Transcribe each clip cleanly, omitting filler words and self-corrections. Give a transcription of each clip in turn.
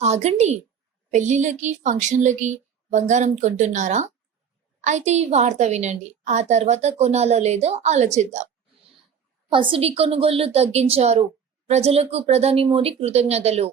ఆగండి. పెళ్ళిళ్ళకి, ఫంక్షన్‌లకి బంగారం కొంటున్నారా? అయితే ఈ వార్త వినండి. ఆ తర్వాత కొనాలో లేదో ఆలోచిద్దాం. పసిడి కొనుగోళ్లు తగ్గించారు. ప్రజలకు ప్రధాని మోడీ కృతజ్ఞతలు.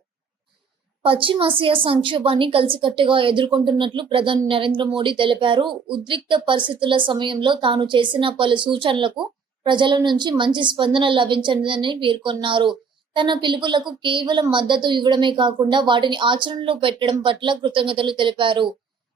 పశ్చిమాసియా సంక్షోభాన్ని కలిసికట్టుగా ఎదుర్కొంటున్నట్లు ప్రధాని నరేంద్ర మోడీ తెలిపారు. ఉద్రిక్త పరిస్థితుల సమయంలో తాను చేసిన పలు సూచనలకు ప్రజల నుంచి మంచి స్పందన లభించిందని పేర్కొన్నారు. తన పిలుపులకు కేవలం మద్దతు ఇవ్వడమే కాకుండా వాటిని ఆచరణలో పెట్టడం పట్ల కృతజ్ఞతలు తెలిపారు.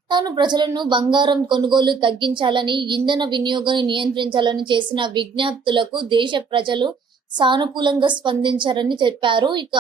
తాను ప్రజలను బంగారం కొనుగోలు తగ్గించాలని, ఇంధన వినియోగాన్ని నియంత్రించాలని చేసిన విజ్ఞప్తులకు దేశ ప్రజలు సానుకూలంగా స్పందించారని చెప్పారు. ఇక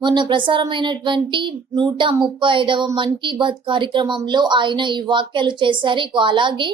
మొన్న ప్రసారమైనటువంటి 135వ మన్ కీ బాత్ కార్యక్రమంలో ఆయన ఈ వ్యాఖ్యలు చేశారు. ఇక అలాగే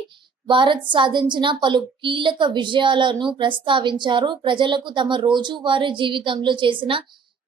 భారత్ సాధించిన పలు కీలక విజయాలను ప్రస్తావించారు. ప్రజలకు తమ రోజువారీ జీవితంలో చేసిన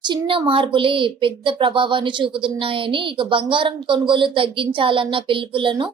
చిన్న మార్పులే పెద్ద ప్రభావాన్ని చూపుతున్నాయని, ఇక బంగారం కొనుగోలు తగ్గించాలన్న పిలుపులను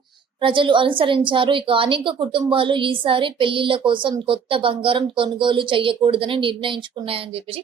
ప్రజలు అనుసరించారు. ఇక అనేక కుటుంబాలు ఈసారి పెళ్లిళ్ల కోసం కొత్త బంగారం కొనుగోలు చేయకూడదని నిర్ణయించుకున్నాయని చెప్పేసి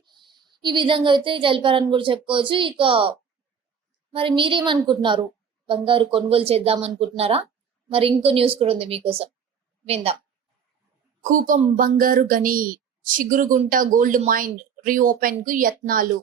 ఈ విధంగా అయితే తెలిపారని కూడా చెప్పుకోవచ్చు. ఇక మరి మీరేమనుకుంటున్నారు? బంగారు కొనుగోలు చేద్దాం అనుకుంటున్నారా? మరి ఇంకో న్యూస్ కూడా ఉంది మీకోసం. విందాం. కూపం బంగారు గని, చిగురుగుంట గోల్డ్ మైన్ రీఓపెన్ కు యత్నాలు.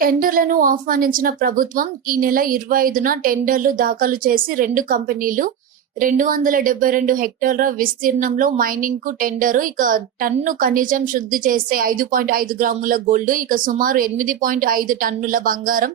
టెండర్లను ఆహ్వానించిన ప్రభుత్వం ఈ నెల 25న టెండర్లు దాఖలు చేసి 2 కంపెనీలు 272 హెక్టార్ల విస్తీర్ణంలో మైనింగ్ కు టెండరు. ఇక టన్ను ఖనిజం శుద్ధి చేస్తే 5.5 గ్రాముల గోల్డ్, ఇక సుమారు 8.5 టన్నుల బంగారం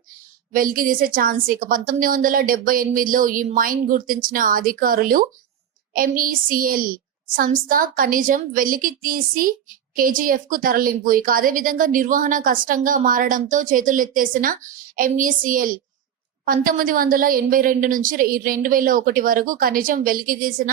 వెలికి తీసే ఛాన్స్. ఇక 1978లో ఈ మైన్ గుర్తించిన అధికారులు ఎంఈసిఎల్ సంస్థ ఖనిజం వెలికి తీసి కేజీఎఫ్ కు తరలింపు. ఇక అదే విధంగా నిర్వహణ కష్టంగా మారడంతో చేతులెత్తేసిన ఎంఈసిఎల్ 1982 నుంచి 2001 వరకు ఖనిజం వెలికి తీసిన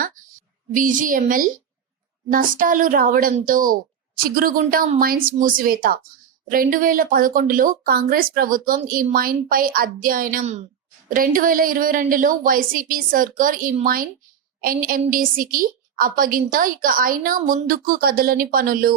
విజిఎంఎల్ నష్టాలు రావడంతో చిగురుగుంట మైన్స్ మూసివేత. 2011లో కాంగ్రెస్ ప్రభుత్వం ఈ మైన్ పై అధ్యయనం. 2022లో వైసీపీ సర్కార్ ఈ మైన్ ఎన్ఎండిసికి అప్పగింత. ఇక అయినా ముందుకు కదలని పనులు.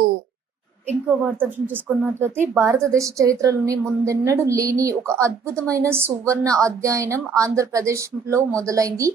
ఇంకో వార్త చూసుకున్నట్లయితే భారతదేశ చరిత్రలోని ముందెన్నడూ లేని ఒక అద్భుతమైన సువర్ణ అధ్యయనం ఆంధ్రప్రదేశ్ లో మొదలైంది.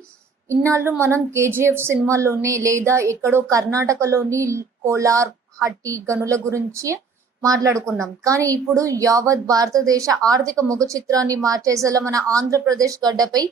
ఇన్నాళ్ళు మనం కేజీఎఫ్ సినిమాలోనే లేదా ఎక్కడో కర్ణాటకలోని కోలార్ హట్టి గనుల గురించి మాట్లాడుకున్నాం. కానీ ఇప్పుడు యావత్ భారతదేశ ఆర్థిక ముఖ చిత్రాన్ని మార్చేసేలా మన ఆంధ్రప్రదేశ్ గడ్డపై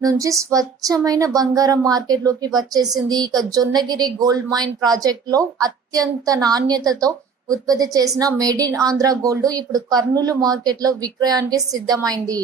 నుంచి స్వచ్ఛమైన బంగారం మార్కెట్ లోకి వచ్చేసింది. ఇక జొన్నగిరి గోల్డ్ మైన్ ప్రాజెక్ట్ లో అత్యంత నాణ్యతతో ఉత్పత్తి చేసిన మేడ్ ఇన్ ఆంధ్ర గోల్డ్ ఇప్పుడు కర్నూలు మార్కెట్ లో విక్రయానికి సిద్ధమైంది.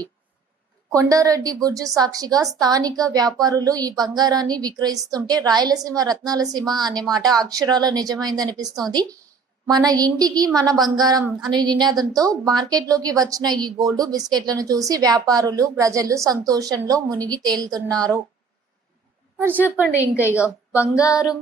కొండారెడ్డి బుర్జు సాక్షిగా స్థానిక వ్యాపారులు ఈ బంగారాన్ని విక్రయిస్తుంటే రాయలసీమ రత్నాల సీమ అనే మాట అక్షరాల నిజమైందనిపిస్తోంది. మన ఇంటికి మన బంగారం అనే నినాదంతో మార్కెట్ లోకి వచ్చిన ఈ గోల్డ్ బిస్కెట్లను చూసి వ్యాపారులు, ప్రజలు సంతోషంలో మునిగి తేలుతున్నారు. మరి చెప్పండి, ఇంకా ఇక బంగారం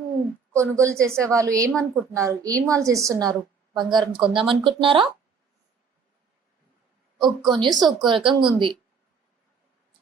కొనుగోలు చేసే వాళ్ళు ఏమనుకుంటున్నారు? ఏం ఆలోచిస్తున్నారు? బంగారం కొందాం అనుకుంటున్నారా? ఒక్కో న్యూస్ ఒక్కో రకంగా ఉంది.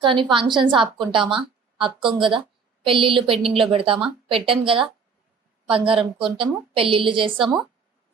కానీ ఫంక్షన్స్ ఆపుకుంటామా? ఆపుకోం కదా. పెళ్లిళ్ళు పెండింగ్ లో పెడతామా? పెట్టాం కదా. బంగారం కొంటాము, పెళ్లిళ్ళు చేస్తాము,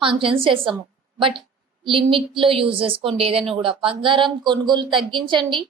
ఫంక్షన్స్ చేస్తాము. బట్ లిమిట్ లో యూజ్ చేసుకోండి. ఏదైనా కూడా బంగారం కొనుగోలు తగ్గించండి,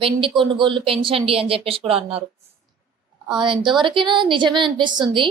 వెండి కొనుగోలు పెంచండి అని చెప్పేసి కూడా అన్నారు. అది ఎంతవరకైనా నిజమే అనిపిస్తుంది.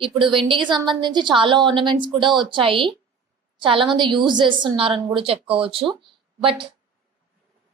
ఇప్పుడు వెండికి సంబంధించి చాలా ఆర్నమెంట్స్ కూడా వచ్చాయి, చాలా మంది యూజ్ చేస్తున్నారని కూడా చెప్పుకోవచ్చు. బట్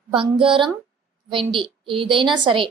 బంగారం, వెండి ఏదైనా సరే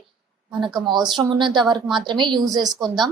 మనకు అవసరం ఉన్నంత వరకు మాత్రమే యూజ్ చేసుకుందాం.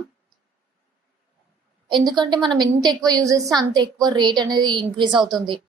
ఎందుకంటే మనం ఎంత ఎక్కువ యూజ్ చేస్తే అంత ఎక్కువ రేట్ అనేది ఇంక్రీజ్ అవుతుంది.